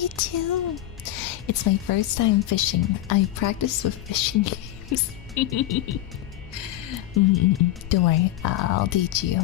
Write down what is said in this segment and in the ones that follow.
me too. It's my first time fishing. I practice with fishing games. Don't worry, I'll teach you.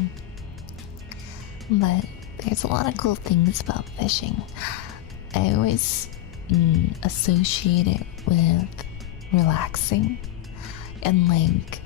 But there's a lot of cool things about fishing. I always associate it with relaxing. And like,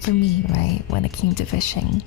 for me, right, when it came to fishing,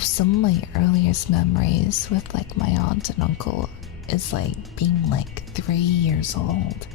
some of my earliest memories with like my aunt and uncle is like being like 3 years old.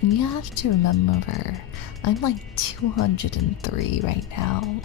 And you have to remember, I'm like 203 right now.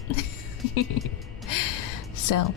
So,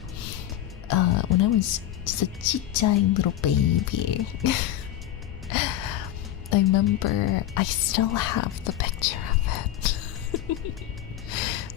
when I was just a chichai little baby, I remember I still have the picture of it.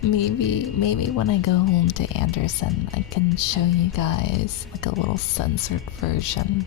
Maybe when I go home to Anderson, I can show you guys like a little censored version.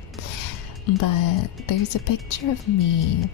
But there's a picture of me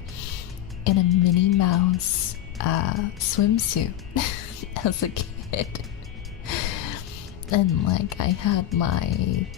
in a Minnie Mouse swimsuit as a kid. And like I had my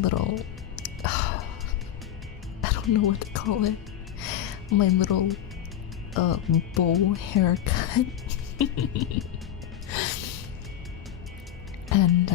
little I don't know what to call it, my little bowl haircut. And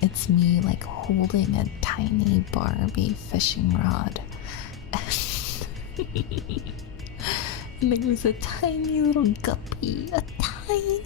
it's me like holding a tiny Barbie fishing rod. And there was a tiny little guppy, a tiny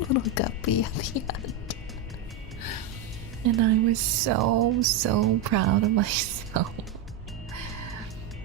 little guppy at the end. And I was so proud of myself.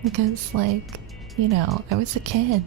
Because like, you know, I was a kid.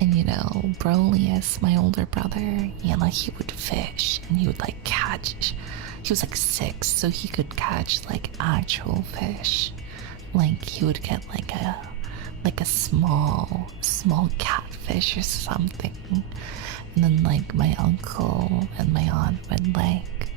And you know, Brolius, my older brother, yeah, like he would fish and he would like catch. He was like 6, so he could catch like actual fish. Like he would get like a small catfish or something. And then like my uncle and my aunt would like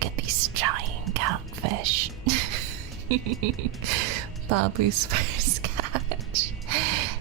get these giant catfish. Babu's first catch.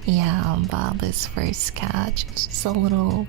Yeah, Baba's first catch. Just a little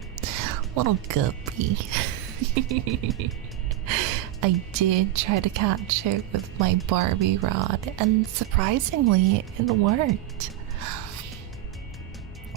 guppy. I did try to catch it with my Barbie rod, and surprisingly, it worked.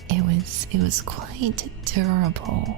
It was quite durable.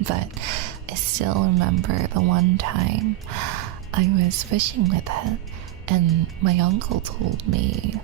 But I still remember the one time I was fishing with it, and my uncle told me,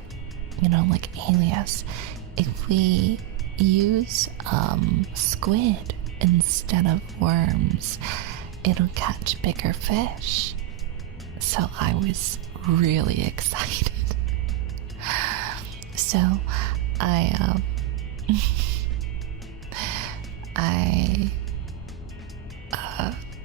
you know, like Alias, if we use squid instead of worms, it'll catch bigger fish. So I was really excited. So I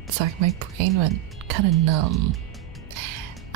sorry, my brain went kind of numb.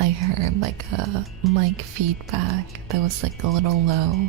I heard like a mic feedback that was like a little low.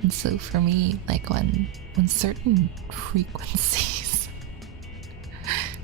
And so for me, like when certain frequencies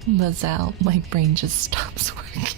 buzz out, my brain just stops working.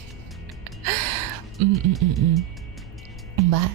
But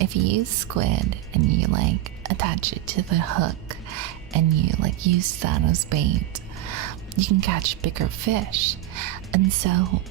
if you use squid and you like attach it to the hook and you like use that as bait, you can catch bigger fish. And so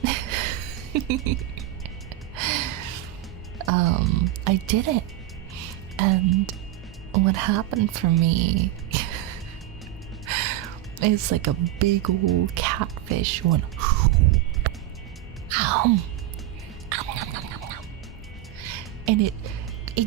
I did it, and what happened for me is like a big old catfish went and it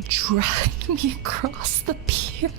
dragged me across the pier.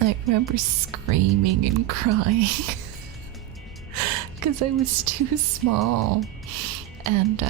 I remember screaming and crying because I was too small, and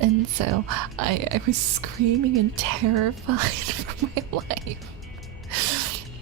and so I was screaming and terrified for my life.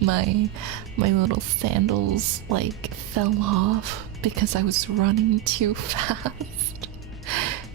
My little sandals like fell off because I was running too fast,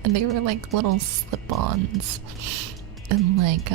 and they were like little slip-ons, and like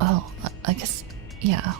oh, I guess, yeah.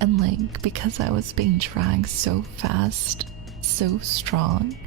And like because I was being dragged so fast, so strong,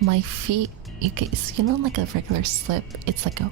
my feet, you know, like a regular slip, it's like a,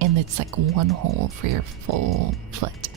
and it's like one hole for your full foot.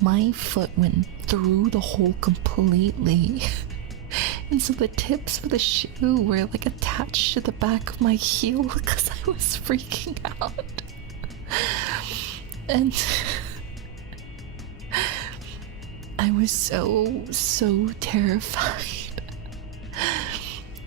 My foot went through the hole completely, And so the tips for the shoe were like attached to the back of my heel because I was freaking out. And I was so terrified.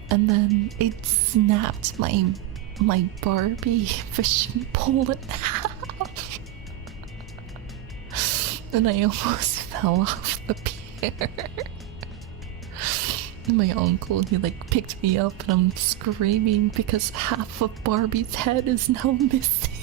And then it snapped my Barbie fishing pole in half. And I almost fell off the pier. My uncle, he like picked me up and I'm screaming because half of Barbie's head is now missing.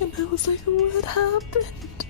And I was like, what happened?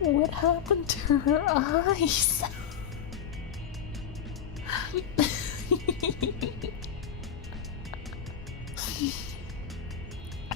What happened to her eyes?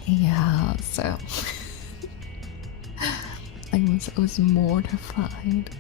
Yeah, so I was mortified.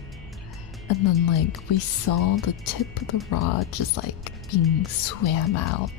And then like we saw the tip of the rod just like being swam out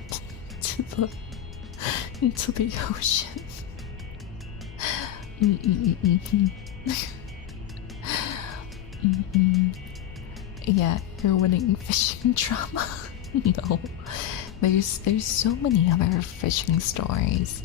into the ocean. Yeah, you're winning fishing drama. No, there's so many other fishing stories.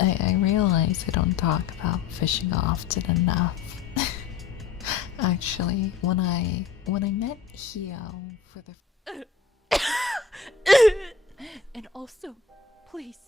I realize I don't talk about fishing often enough. Actually, when I met Hio for the and also, please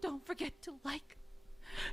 don't forget to like,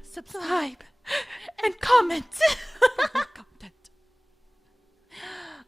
subscribe, and comment.